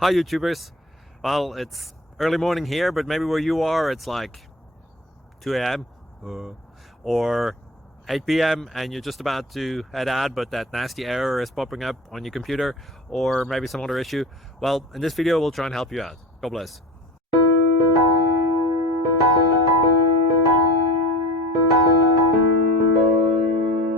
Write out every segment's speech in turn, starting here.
Hi YouTubers. Well, it's early morning here, but maybe where you are it's like 2 a.m. or 8 p.m. and you're just about to head out, but that nasty error is popping up on your computer, or maybe some other issue. Well, in this video we'll try and help you out. God bless.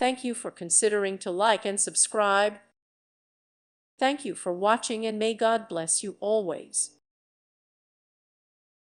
Thank you for considering to like and subscribe. Thank you for watching, and may God bless you always.